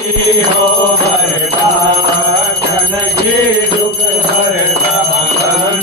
हो हरता धन के दुख हरता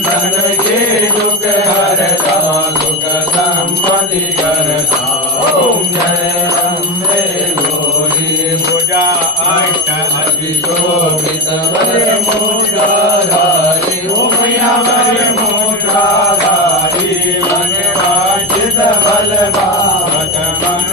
धन के दुख हरता सुख संपत्ति करता ओम जय अम्बे गौरी भुजा अष्ट अतिशोभित वर मोक्षधारी ओम मैया वर मोक्षधारी मन वांछित बल पावत मन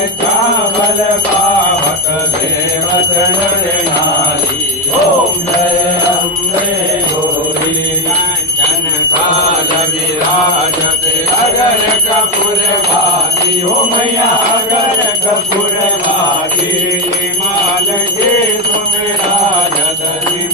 इच्छा बल पावत देवत नर नारी ओम जय अम्बे गौरी कांचन काल विराजत अगर कपूर भाती हो मैया अगर कपूर भाती माल के तुम राजत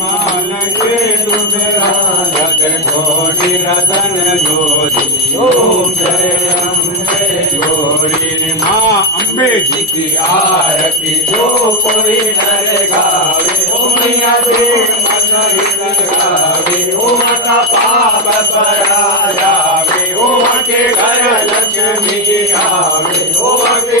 माल के तुम राजत घोड़ी रतन जोरी ओम जय अम्बे गौरी माँ अम्बे जी की आरती जो कोई नर गावे ओ मैया दे मन हित गावे ओ माता पाप परा जावे ओ माँ के घर लक्ष्मी आवे ओ माँ के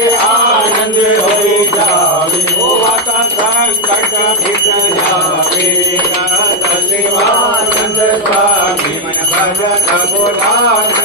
आनंद हो जावे ओ माता संकट मिट जावे शिवानंद स्वामी मन भजत पुरानंद